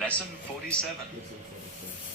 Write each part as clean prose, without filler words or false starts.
Lesson 47.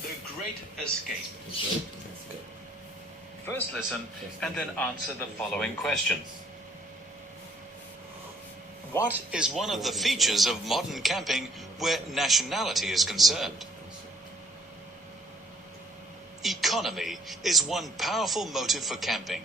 The Great Escape. First listen and then answer the following question. What is one of the features of modern camping where nationality is concerned? Economy is one powerful motive for camping,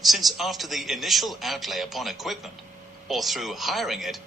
since after the initial outlay upon equipment, or through hiring it,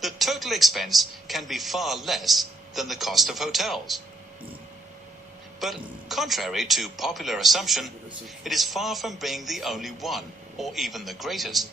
the total expense can be far less than the cost of hotels. But contrary to popular assumption, it is far from being the only one, or even the greatest.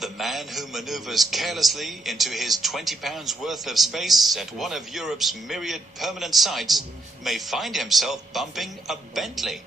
The man who maneuvers carelessly into his £20 worth of space at one of Europe's myriad permanent sites may find himself bumping a Bentley.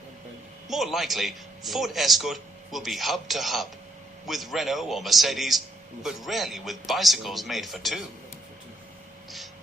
More likely, Ford Escort will be hub to hub, with Renault or Mercedes, but rarely with bicycles made for two.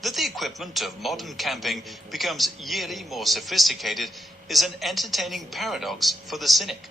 That the equipment of modern camping becomes yearly more sophisticated is an entertaining paradox for the cynic.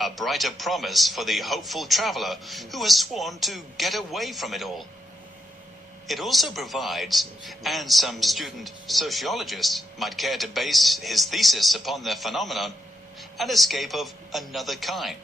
A brighter promise for the hopeful traveler who has sworn to get away from it all. It also provides, and some student sociologist might care to base his thesis upon their phenomenon, an escape of another kind.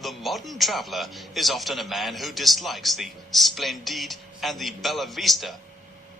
The modern traveler is often a man who dislikes the splendide and the bella vista,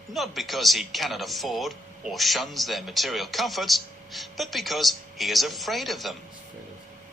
not because he cannot afford or shuns their material comforts, but because he is afraid of them.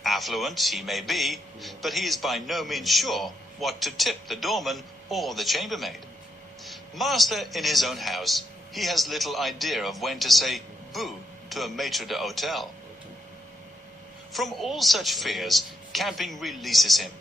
Affluent he may be, but he is by no means sure what to tip the doorman or the chambermaid. Master in his own house, he has little idea of when to say boo to a maître d'hôtel. From all such fears, camping releases him.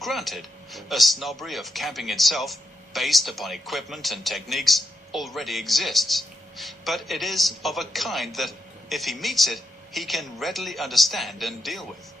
Granted, a snobbery of camping itself, based upon equipment and techniques, already exists, but it is of a kind that, if he meets it, he can readily understand and deal with.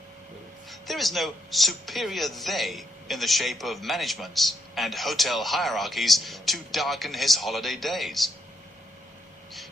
There is no superior they in the shape of managements and hotel hierarchies to darken his holiday days.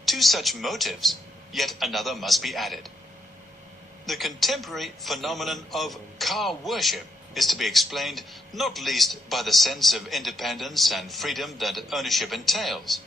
To such motives, yet another must be added. The contemporary phenomenon of car worship is to be explained not least by the sense of independence and freedom that ownership entails.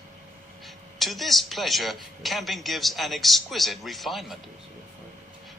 To this pleasure, camping gives an exquisite refinement.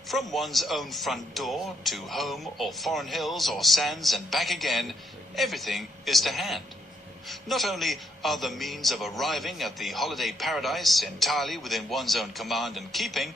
From one's own front door to home or foreign hills or sands and back again, everything is to hand. Not only are the means of arriving at the holiday paradise entirely within one's own command and keeping,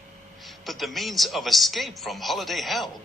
but the means of escape from holiday hell,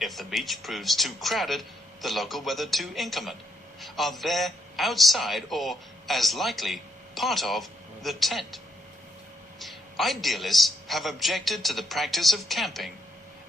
if the beach proves too crowded, the local weather too inclement, are there outside or, as likely, part of the tent. Idealists have objected to the practice of camping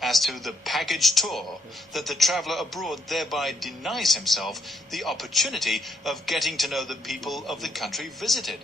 as to the package tour that the traveler abroad thereby denies himself the opportunity of getting to know the people of the country visited.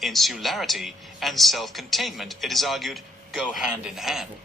Insularity and self-containment, it is argued, go hand in hand.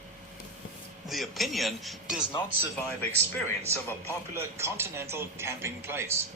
The opinion does not survive experience of a popular continental camping place.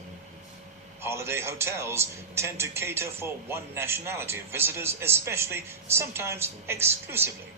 Holiday hotels tend to cater for one nationality of visitors, especially, sometimes exclusively.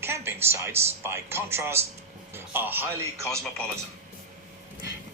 Camping sites, by contrast, are highly cosmopolitan.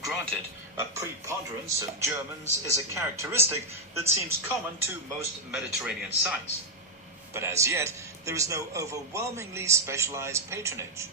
Granted, a preponderance of Germans is a characteristic that seems common to most Mediterranean sites. But as yet, there is no overwhelmingly specialized patronage.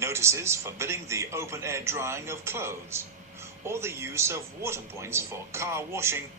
Notices forbidding the open-air drying of clothes, or the use of water points for car washing,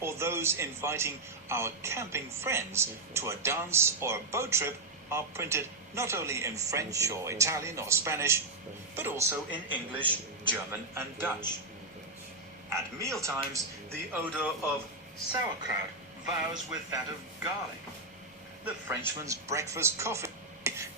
or those inviting our camping friends to a dance or a boat trip are printed not only in French or Italian or Spanish, but also in English, German and Dutch. At mealtimes, the odor of sauerkraut vows with that of garlic. The Frenchman's breakfast coffee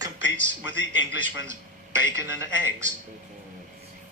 competes with the Englishman's bacon and eggs.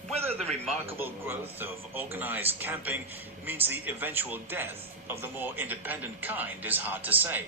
Whether the remarkable growth of organized camping means the eventual death of the more independent kind is hard to say.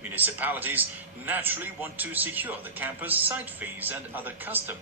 Municipalities naturally want to secure the campers' site fees and other custom.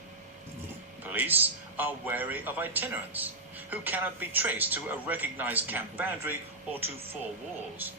Police are wary of itinerants, who cannot be traced to a recognized camp boundary or to four walls.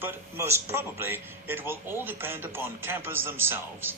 But most probably, it will all depend upon campers themselves.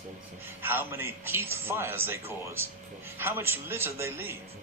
How many heath fires they cause, how much litter they leave.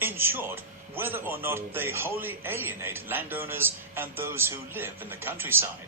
In short, whether or not they wholly alienate landowners and those who live in the countryside.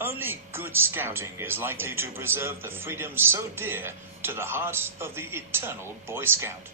Only good scouting is likely to preserve the freedom so dear to the heart of the eternal Boy Scout.